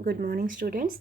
Good morning, students.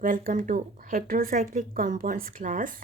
Welcome to heterocyclic compounds class.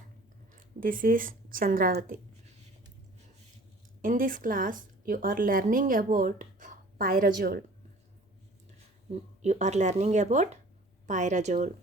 This is Chandravati. In this class, you are learning about pyrazole. You are learning about pyrazole.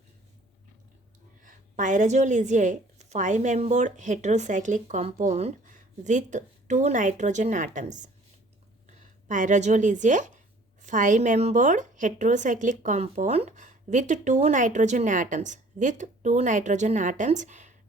Pyrazole is a 5-membered heterocyclic compound with 2 nitrogen atoms. Pyrazole is a 5-membered heterocyclic compound with 2 nitrogen atoms.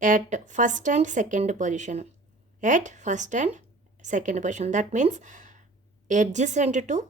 At first and second position. That means adjacent to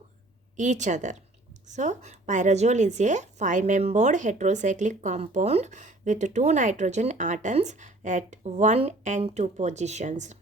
each other. So, pyrazole is a 5-membered heterocyclic compound with 2 nitrogen atoms at 1 and 2 positions.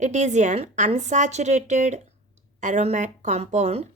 It is an unsaturated aromatic compound.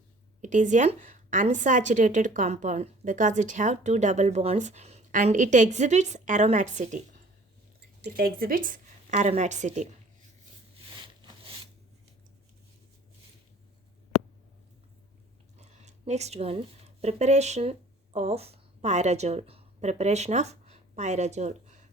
It is an unsaturated compound because it have 2 double bonds and it exhibits aromaticity. Next one, preparation of pyrazole.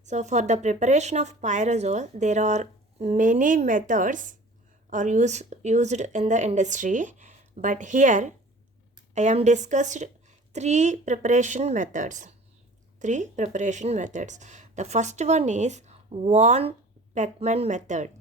So for the preparation of pyrazole, there are many methods are used in the industry, but here I am discussed three preparation methods. The first one is von Beckmann method.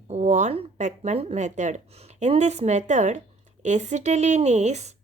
In this method, acetylene is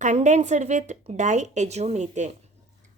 condensed with diazomethane.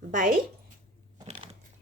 By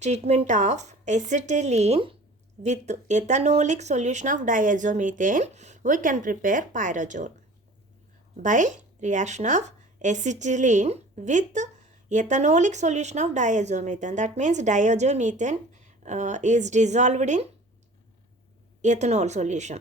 treatment of acetylene with ethanolic solution of diazomethane, we can prepare pyrazole. By reaction of acetylene with ethanolic solution of diazomethane. That means diazomethane is dissolved in ethanol solution.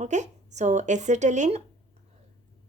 Okay. So acetylene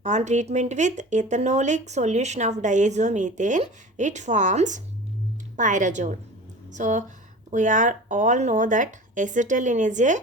on treatment with ethanolic solution of diazomethane, it forms pyrazole. So we are all know that acetylene is a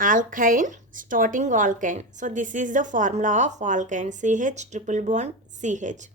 alkyne, starting alkyne. So this is the formula of alkyne, CH triple bond CH.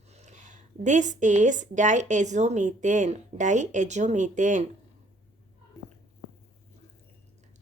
This is diazomethane.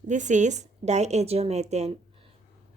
This is diazomethane.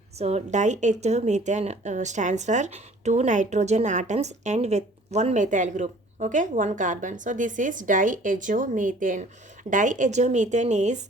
So diazomethane stands for 2 nitrogen atoms and with 1 methyl group. Okay, 1 carbon. So this is diazomethane. Diazomethane is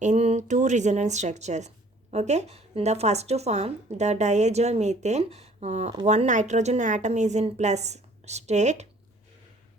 in 2 resonance structures. Okay, in the first form, the diazomethane, 1 nitrogen atom is in plus state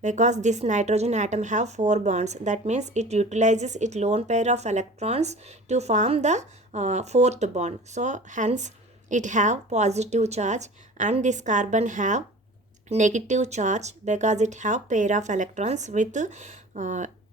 because this nitrogen atom have 4 bonds. That means it utilizes its lone pair of electrons to form the 4th bond. So hence it have positive charge and this carbon have negative charge because it have pair of electrons with 3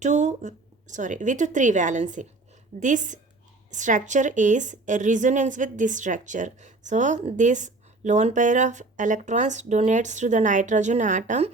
valency. This structure is a resonance with this structure. So this lone pair of electrons donates to the nitrogen atom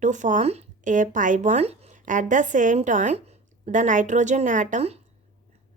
to form a pi bond. At the same time, the nitrogen atom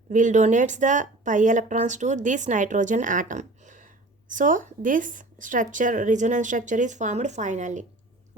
will donate the pi electrons to this nitrogen atom. So this structure, resonance structure, is formed finally.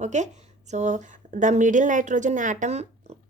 Okay. So the middle nitrogen atom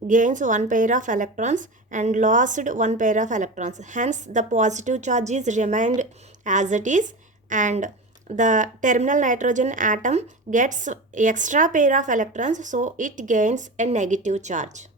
gains 1 pair of electrons and lost 1 pair of electrons. Hence the positive charge is remained as it is, and the terminal nitrogen atom gets extra pair of electrons, so it gains a negative charge.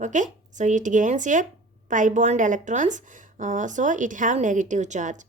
Okay. So it gains a pi bond electrons, so it have negative charge.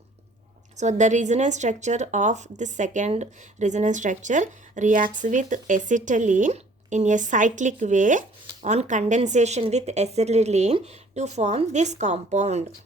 So the resonance structure of the second resonance structure reacts with acetylene in a cyclic way on condensation with acetylene to form this compound.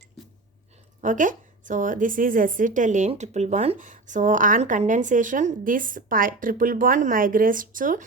Okay. So this is acetylene triple bond. So on condensation, this triple bond migrates to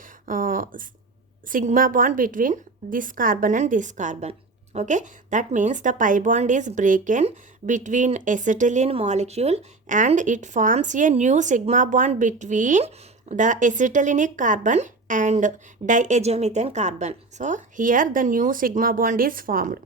sigma bond between this carbon and this carbon. Okay, that means the pi bond is broken between acetylene molecule and it forms a new sigma bond between the acetylenic carbon and diazomethane carbon. So here the new sigma bond is formed.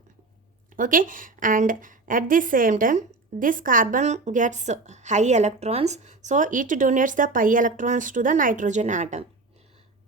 Okay, and at the same time this carbon gets high electrons, so it donates the pi electrons to the nitrogen atom.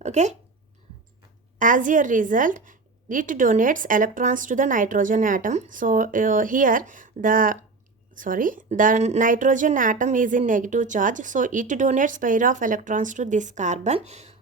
Okay, as a result it donates electrons to the nitrogen atom. So here the nitrogen atom is in negative charge, so it donates pair of electrons to this carbon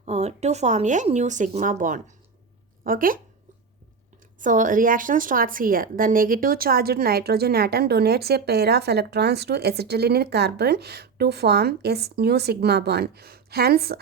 to form a new sigma bond. Okay, so reaction starts here. The negative charged nitrogen atom donates a pair of electrons to acetylene carbon to form a new sigma bond. Hence,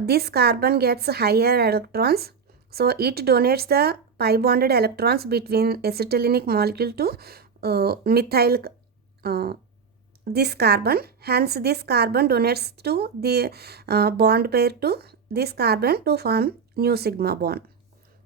this carbon gets higher electrons. So it donates the pi bonded electrons between acetylenic molecule to methyl this carbon. Hence, this carbon donates to the bond pair to this carbon to form new sigma bond.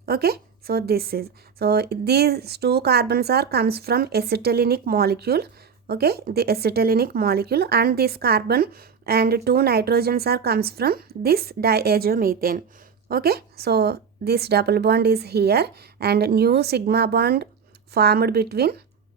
Okay, so this is, so these two carbons are comes from acetylenic molecule. Okay, the acetylenic molecule, and this carbon and two nitrogens are comes from this diazomethane. Okay, so this double bond is here and new sigma bond formed between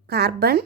carbon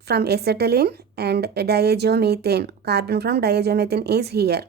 from acetylene and diazomethane. Carbon from diazomethane is here.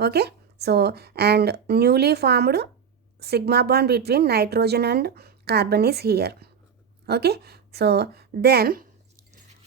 Okay, so and newly formed sigma bond between nitrogen and carbon is here. Okay, so then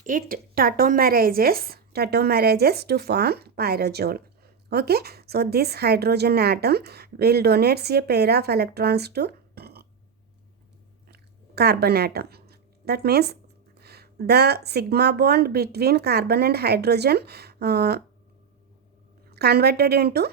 it tautomerizes to form pyrrole. Okay, so this hydrogen atom will donate a pair of electrons to carbon atom. That means the sigma bond between carbon and hydrogen converted into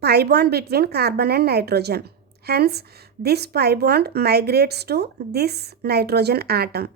pi bond between carbon and nitrogen. Hence, this pi bond migrates to this nitrogen atom.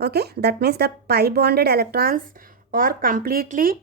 Okay, that means the pi bonded electrons are completely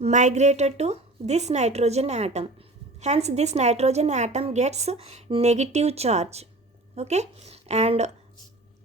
migrated to this nitrogen atom. Hence, this nitrogen atom gets negative charge. Okay, and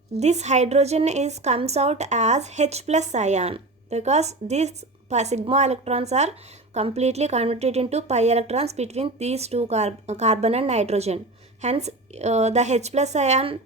this hydrogen is comes out as H plus ion, because these sigma electrons are completely converted into pi electrons between these two carbon and nitrogen. Hence, the H plus ion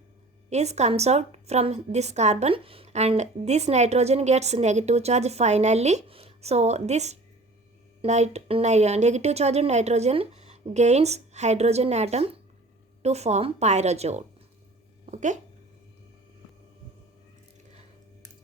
is comes out from this carbon, and this nitrogen gets negative charge finally. So this negative charged nitrogen gains hydrogen atom to form pyrrole. Okay,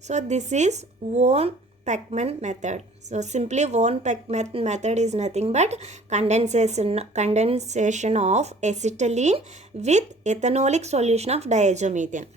so this is Von-Pachmann method. So simply Von-Pachmann method is nothing but condensation of acetylene with ethanolic solution of diazomethane.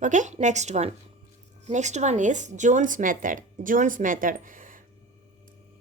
Okay, next one is Jones method.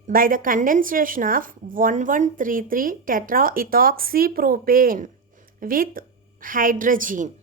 By the condensation of 1133 tetraethoxypropane with hydrogen.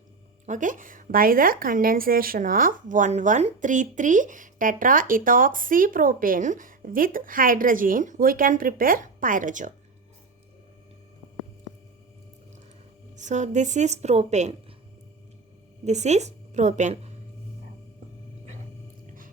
Okay, by the condensation of 1133 tetraethoxypropane with hydrogen, we can prepare pyrrole. So this is propane.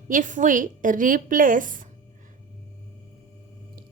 If we replace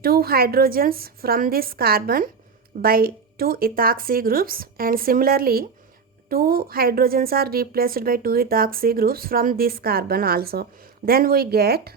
two hydrogens from this carbon by two ethoxy groups, and similarly two hydrogens are replaced by two ethoxy groups from this carbon also, then we get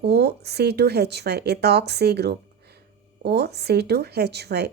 OC2H5, ethoxy group, OC2H5.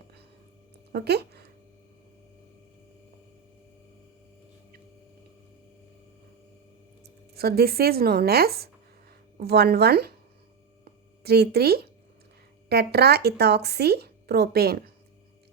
Okay, so this is known as 1133 tetraethoxypropane.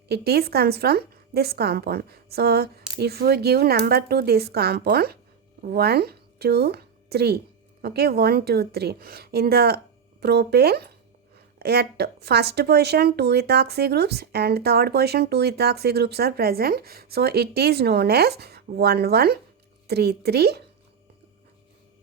It is comes from this compound. So if we give number to this compound 1, 2, 3. Okay, 1, 2, 3. In the propane, at first position 2 ethoxy groups and third position 2 ethoxy groups are present. So it is known as 1133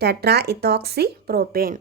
tetraethoxypropane.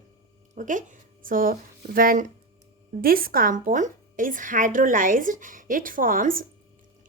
Okay, so when this compound is hydrolyzed, it forms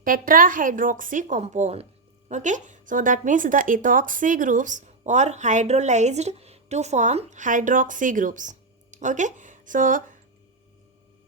tetrahydroxy compound. Okay, so that means the ethoxy groups are hydrolyzed to form hydroxy groups. Okay, so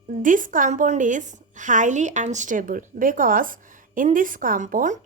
this compound is highly unstable, because in this compound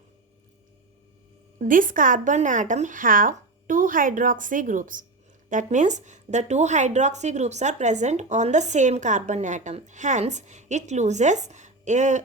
this carbon atom have two hydroxy groups. That means the two hydroxy groups are present on the same carbon atom. Hence, it loses a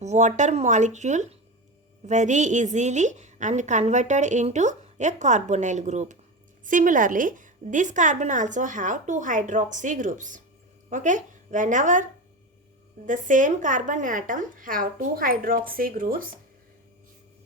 water molecule very easily and converted into a carbonyl group. Similarly, this carbon also have two hydroxy groups. Okay, whenever the same carbon atom have two hydroxy groups,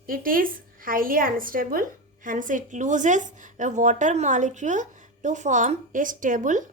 it is highly unstable, hence it loses a water molecule to form a stable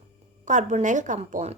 carbonyl compound.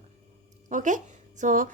Okay, so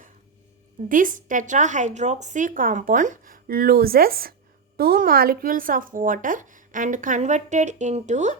this tetrahydroxy compound loses two molecules of water and converted into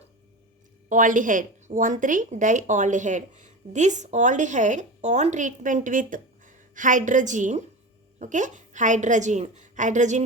aldehyde, 1,3-dialdehyde. This aldehyde on treatment with hydrogen, okay, hydrogen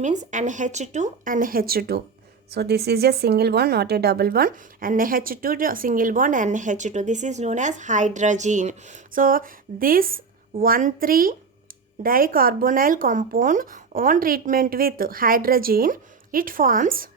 means NH2, NH2. So this is a single bond, not a double bond. NH2 single bond, NH2. This is known as hydrogen. So this 1,3-dicarbonyl compound on treatment with hydrogen, it forms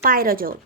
pyrazole.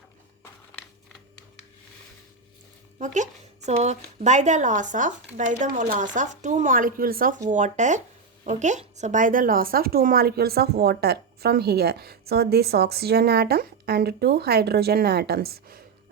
Okay, so by the loss of two molecules of water, okay, so by the loss of two molecules of water from here, so this oxygen atom and two hydrogen atoms,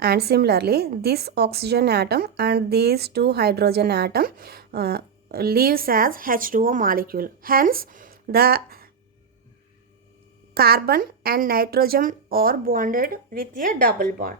and similarly this oxygen atom and these two hydrogen atom leaves as H2O molecule. Hence the carbon and nitrogen are bonded with a double bond.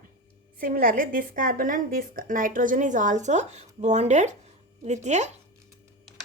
Similarly, this carbon and this nitrogen is also bonded with a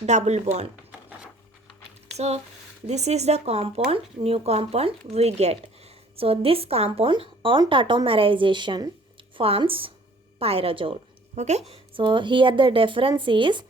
double bond. So this is the compound, new compound we get. So this compound on tautomerization forms pyrazole. Okay, so here the difference is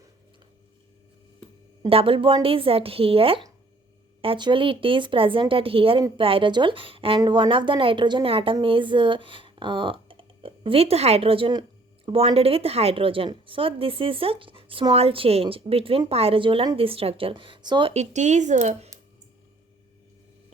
double bond is at here. Actually, it is present at here in pyrazole, and one of the nitrogen atom is with hydrogen, bonded with hydrogen. So this is a small change between pyrazole and this structure. So it is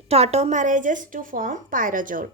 tautomerizes to form pyrazole.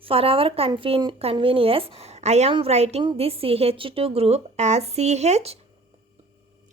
For our convenience, I am writing this CH2 group as CH.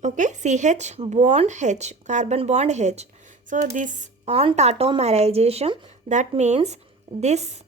Okay, CH bond H, carbon bond H. So this on tautomerization, that means this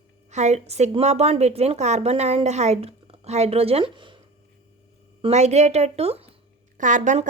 sigma bond between carbon and hydrogen migrated to carbon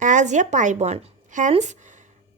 as a pi bond. Hence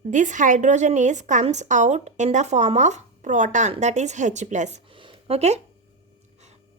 this hydrogen comes out in the form of proton, that is H plus. Okay,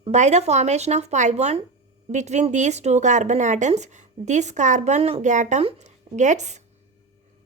by the formation of pi bond between these two carbon atoms, this carbon atom gets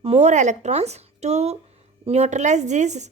more electrons. To neutralize these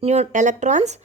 electrons,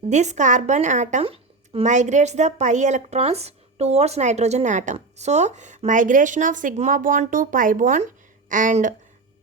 this carbon atom migrates the pi electrons towards nitrogen atom. So migration of sigma bond to pi bond and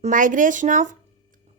migration of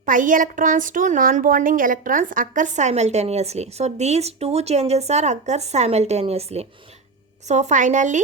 pi electrons to non-bonding electrons occurs simultaneously. So these two changes occur simultaneously. So finally,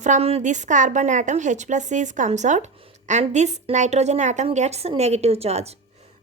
from this carbon atom H plus comes out, and this nitrogen atom gets negative charge.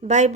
By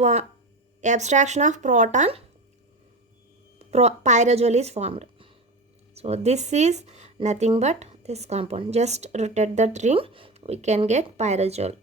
abstraction of proton, pyrazole is formed. So this is nothing but this compound. Just rotate that ring, we can get pyrazole.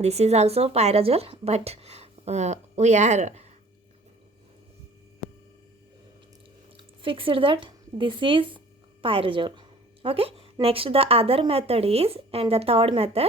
This is also pyrazole, but we are fixed that this is pyrazole. Okay, next the other method is, and the third method,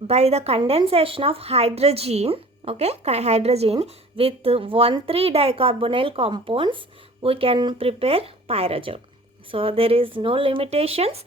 by the condensation of hydrogen, okay, hydrogen with 1,3-dicarbonyl compounds, we can prepare pyrazole. So there is no limitations,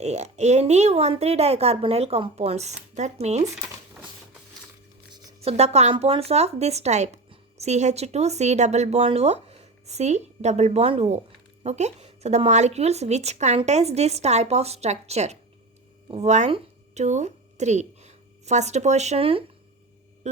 any 1,3-dicarbonyl compounds. That means, so the compounds of this type, CH2, C double bond O, C double bond O. Okay, so the molecules which contains this type of structure, 1, 2, 3. First position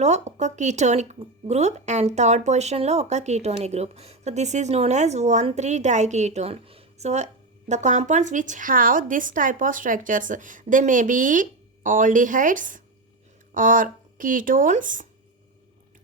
లో ఒక ketonic group and third position లో ఒక ketonic group. So this is known as 1,3-diketone. So the compounds which have this type of structures, they may be aldehydes or ketones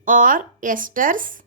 or esters,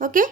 okay,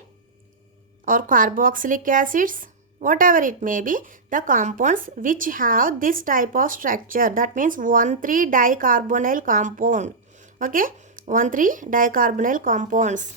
or carboxylic acids, whatever it may be, the compounds which have this type of structure, that means 1,3-dicarbonyl compound, okay, 1,3-dicarbonyl compounds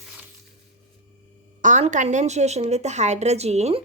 on condensation with hydrogen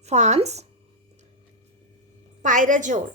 forms pyrazole,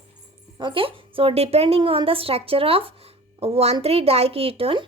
okay. So depending on the structure of 1,3-diketone,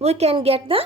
we can get the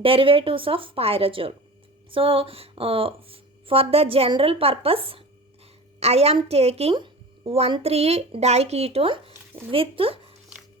derivatives of pyrazole. So for the general purpose, I am taking 1,3-diketone with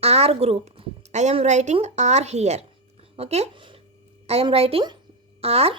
R group. I am writing R here, okay. I am writing R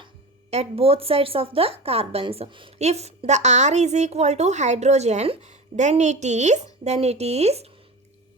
at both sides of the carbons. If the R is equal to hydrogen, then it is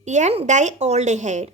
N-dialdehyde.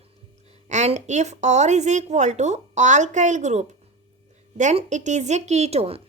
And if R is equal to alkyl group, then it is a ketone,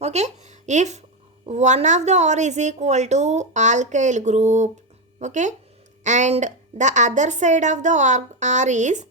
okay. If one of the R is equal to alkyl group, okay, and the other side of the R is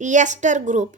ester group,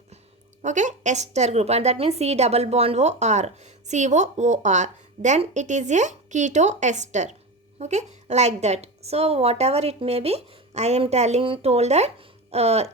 okay, ester group, and that means C double bond O R, COOR, then it is a keto ester, okay, like that. So whatever it may be, I am told that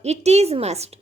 it is must,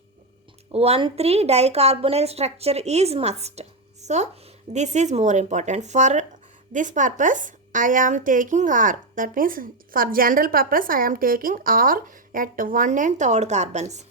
1,3-dicarbonyl structure is must. So this is more important. For this purpose, I am taking R. That means for general purpose, I am taking R at 1 and 3rd carbons.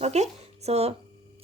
Okay. So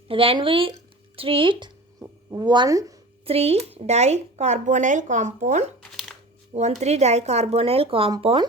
when we treat 1,3-dicarbonyl compound, 1,3-dicarbonyl compound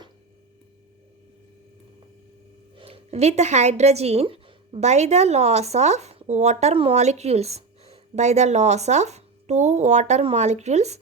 with hydrogen by the loss of water molecules, by the loss of 2 water molecules,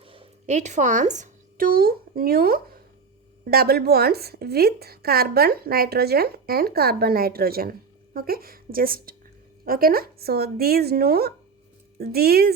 it forms 2 new double bonds with carbon nitrogen and carbon nitrogen. Okay, just okay na. So these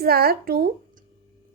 are 2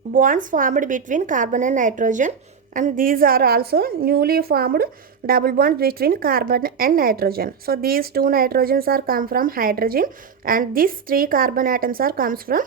bonds formed between carbon and nitrogen, and these are also newly formed double bonds between carbon and nitrogen. So these 2 nitrogens are come from hydrogen, and these 3 carbon atoms are comes from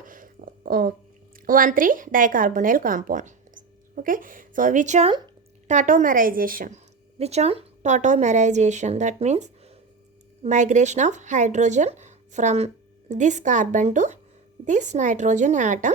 1,3-dicarbonyl compound. Okay, so which on tautomerization, that means migration of hydrogen from this carbon to this nitrogen atom,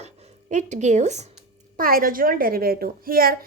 it gives pyrazole derivative. Here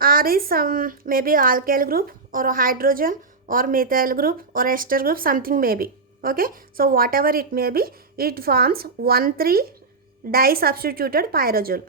R is some maybe alkyl group or a hydrogen or methyl group or ester group, something maybe. Okay, so whatever it may be, it forms 1,3-disubstituted pyrazole.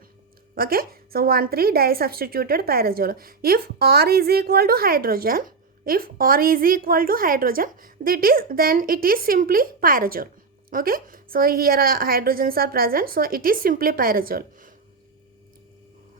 Okay, so 1,3-disubstituted pyrazole. If R is equal to hydrogen, then it is simply pyrazole. Okay, so here hydrogens are present, so it is simply pyrazole.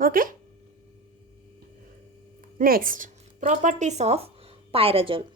Okay. Next, properties of pyrazole.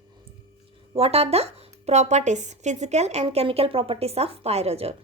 What are the properties, physical and chemical properties of pyrazole?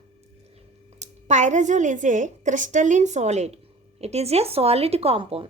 Pyrazole is a crystalline solid. It is a solid compound.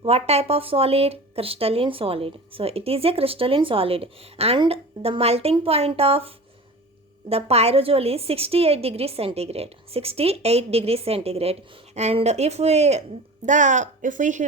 What type of solid? Crystalline solid. So it is a crystalline solid, and the melting point of the pyrazole is 68 degrees centigrade. 68 degrees centigrade. And if we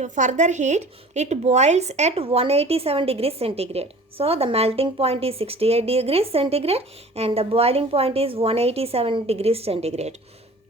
further heat, it boils at 187 degrees centigrade. So the melting point is 68 degrees centigrade and the boiling point is 187 degrees centigrade.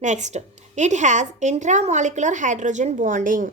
Next, it has intramolecular hydrogen bonding.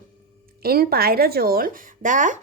In pyrazole, the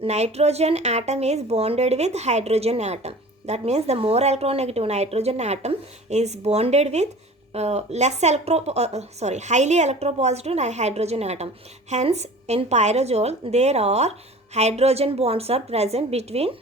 nitrogen atom is bonded with hydrogen atom. That means the more electronegative nitrogen atom is bonded with highly electropositive hydrogen atom. Hence, in pyrazole, there are hydrogen bonds are present between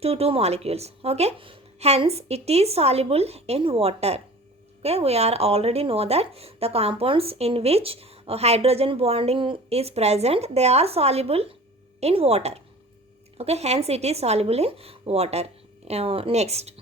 two molecules. Okay. Hence, it is soluble in water. Okay, we are already know that the compounds in which hydrogen bonding is present, they are soluble in water. Okay, hence it is soluble in water. Next,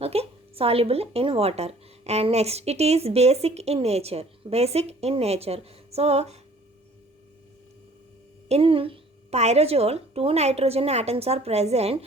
okay, soluble in water. And next, it is basic in nature. Basic in nature. So in pyrrole, 2 nitrogen atoms are present.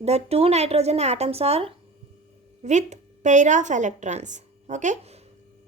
The 2 nitrogen atoms are with pair of electrons. Okay.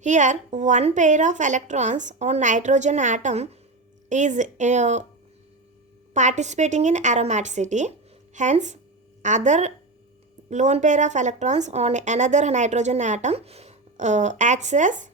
Here, one pair of electrons on nitrogen atom is participating in aromaticity. Hence, other lone pair of electrons on another nitrogen atom acts as.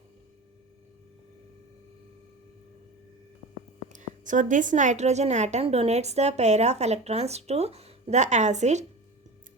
So this nitrogen atom donates the pair of electrons to the acid.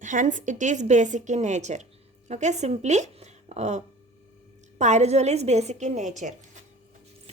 Hence, it is basic in nature. Okay, simply pyrrole is basic in nature.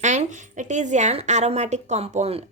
And it is an aromatic compound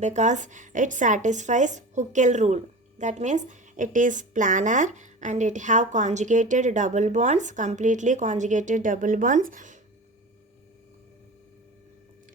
because it satisfies Huckel rule. That means it is planar and it have conjugated double bonds, completely conjugated double bonds,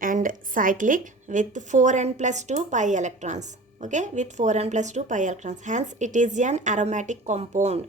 and cyclic with 4n plus 2 pi electrons. Okay, with 4n plus 2 pi electrons. Hence it is an aromatic compound.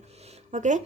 Okay,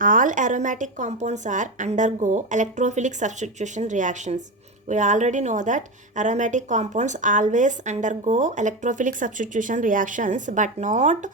all aromatic compounds are undergo electrophilic substitution reactions. We already know that aromatic compounds always undergo electrophilic substitution reactions but not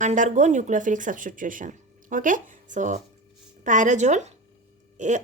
undergo nucleophilic substitution. Okay, so pyrrole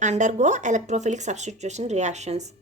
undergo electrophilic substitution reactions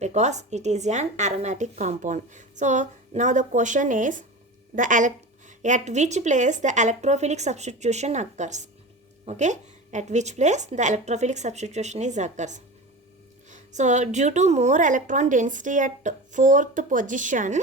because it is an aromatic compound. So now the question is at which place the electrophilic substitution occurs. Okay, at which place the electrophilic substitution is occurs. So due to more electron density at 4th position,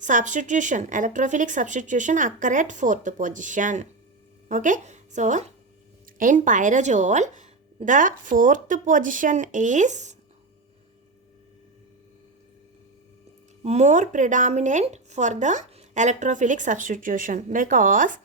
electrophilic substitution occur at 4th position. Okay, so in pyrrole the 4th position is more predominant for the electrophilic substitution because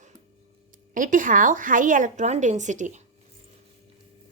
it have high electron density.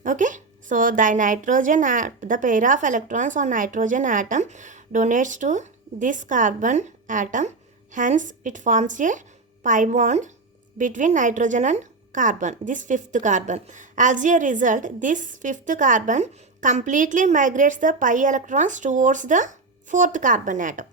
Okay, so the pair of electrons on nitrogen atom donates to this carbon atom. Hence it forms a pi bond between nitrogen and carbon, this 5th carbon. As a result, this 5th carbon completely migrates the pi electrons towards the 4th carbon atom.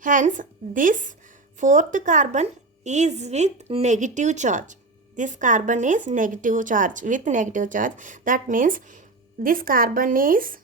Hence, this 4th carbon is with negative charge. This carbon is negative charge, with negative charge. That means this carbon is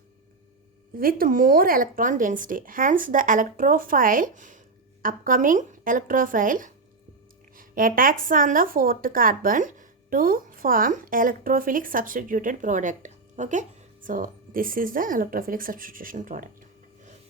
with more electron density. Hence, the upcoming electrophile attacks on the 4th carbon to form electrophilic substituted product. Okay, so this is the electrophilic substitution product.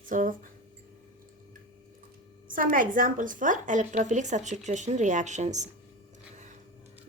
So some examples for electrophilic substitution reactions.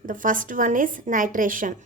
The first one is nitration.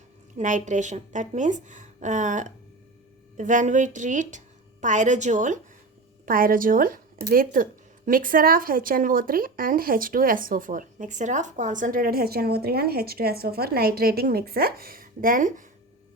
That means when we treat pyrrole with mixture of HNO3 and H2SO4. Mixture of concentrated HNO3 and H2SO4 nitrating mixture. Then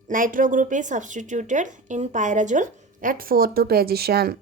nitro group is substituted in pyrrole at 4th position.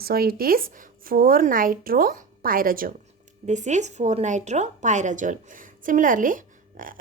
So it is 4-nitropyrrole. This is 4-nitropyrrole. Similarly,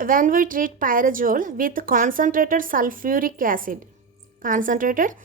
when we treat pyrrole with concentrated sulfonic acid, sulfonation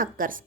occurs.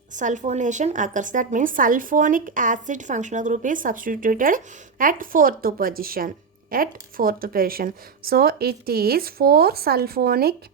That means sulfonic acid functional group is substituted at 4th position. So it is 4-sulfonic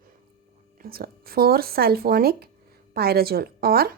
pyrrole or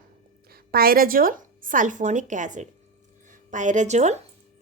pyrrole sulfonic acid.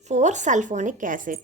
4-sulfonic acid.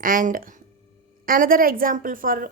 And another example for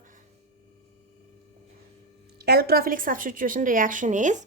electrophilic substitution reaction is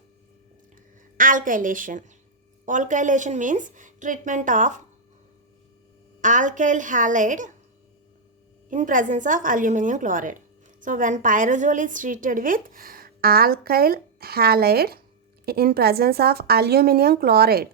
alkylation. Alkylation means treatment of alkyl halide in presence of aluminum chloride. So when pyrrole is treated with alkyl halide in presence of aluminum chloride,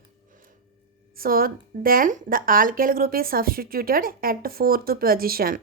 so then the alkyl group is substituted at 4th position.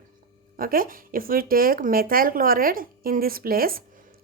Okay, if we take methyl chloride in this place,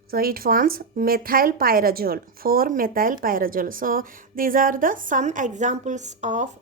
so it forms methyl pyrrole, 4-methyl pyrrole. So these are the some examples of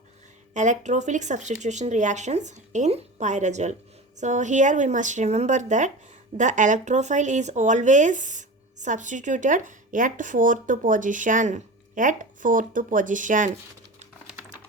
electrophilic substitution reactions in pyrazole. So here we must remember that the electrophile is always substituted at fourth position.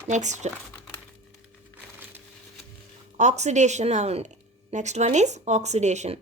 Next, oxidation. Next one is oxidation.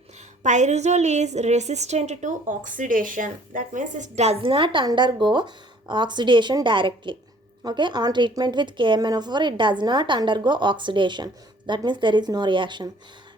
Pyrazole is resistant to oxidation. That means it does not undergo oxidation directly. Okay, on treatment with KMnO4, it does not undergo oxidation. That means there is no reaction.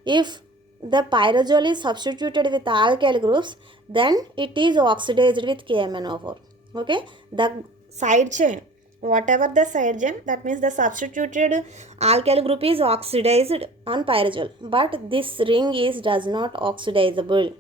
If the pyrazole is substituted with alkyl groups, then it is oxidized with KMnO4. Okay, the side chain, whatever the side chain, that means the substituted alkyl group is oxidized on pyrazole, but this ring is does not oxidizable.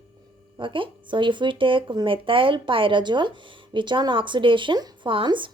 Okay, so if we take methyl pyrazole, which on oxidation forms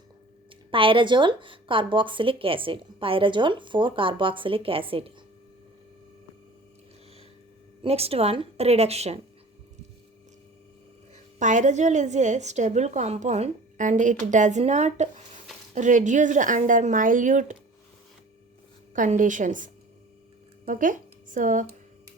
pyrazole carboxylic acid, pyrazole 4-carboxylic acid. Next one, reduction. Pyrazole is a stable compound and it does not reduce under minute conditions. Okay, so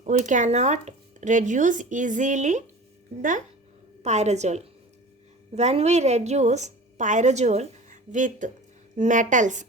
we cannot reduce easily the pyrazole. When we reduce pyrazole with metals,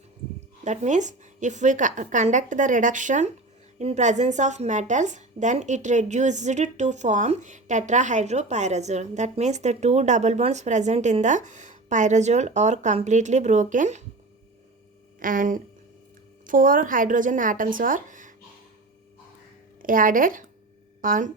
that means if we conduct the reduction in presence of metals, then it reduced to form tetrahydropyrazole. That means the two double bonds present in the pyrazole are completely broken and 4 hydrogen atoms are added on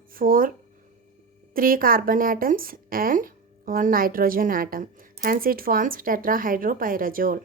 3 carbon atoms and 1 nitrogen atom. Hence it forms tetrahydropyrazole.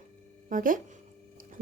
Okay,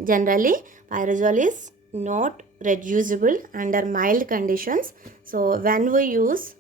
generally pyrazole is not reducible under mild conditions. So when we use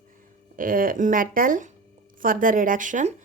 metal for the reduction,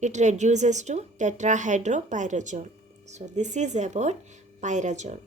it reduces to tetrahydropyrazole. So this is about pyrazole.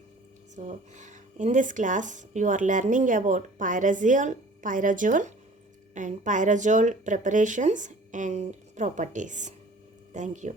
So in this class you are learning about pyrazole and pyrazole preparations and properties. Thank you.